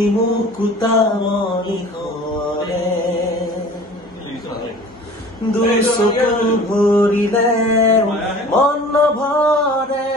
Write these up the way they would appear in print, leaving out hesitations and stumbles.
তুমি মুকুতা মনি কৰে দুচকু ভৰিলে মন নভৰে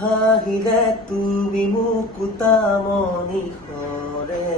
হাঁহিলে তুমি মুকুতা মনি কৰে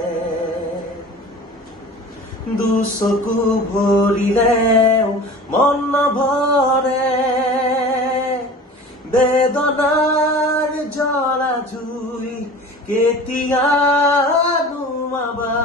দুচকু ভৰিলেও মন নভৰে বেদনাৰ জ্বলা জুই কেতিয়া নুমাবা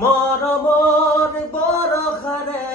মৰমৰ বৰষাৰে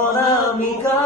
অনামিকা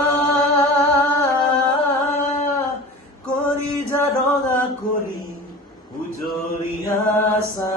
কৰি যা ৰঙা কৰি উজৰি আছা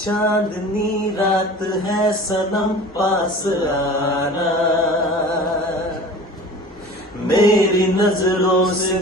चांदनी रात है सनम पास आना मेरी नजरों से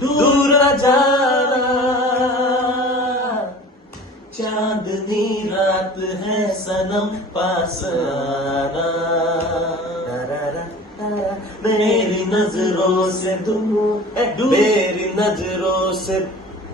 दूर न जाना चांदनी रात है सनम पास आना मेरी नजरों से मेरी नजरों से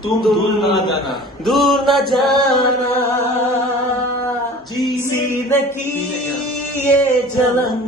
तुम दूर न जाना सीने की ये जलन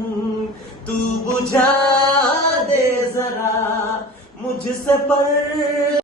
तू बुझा दे जरा मुझसे पर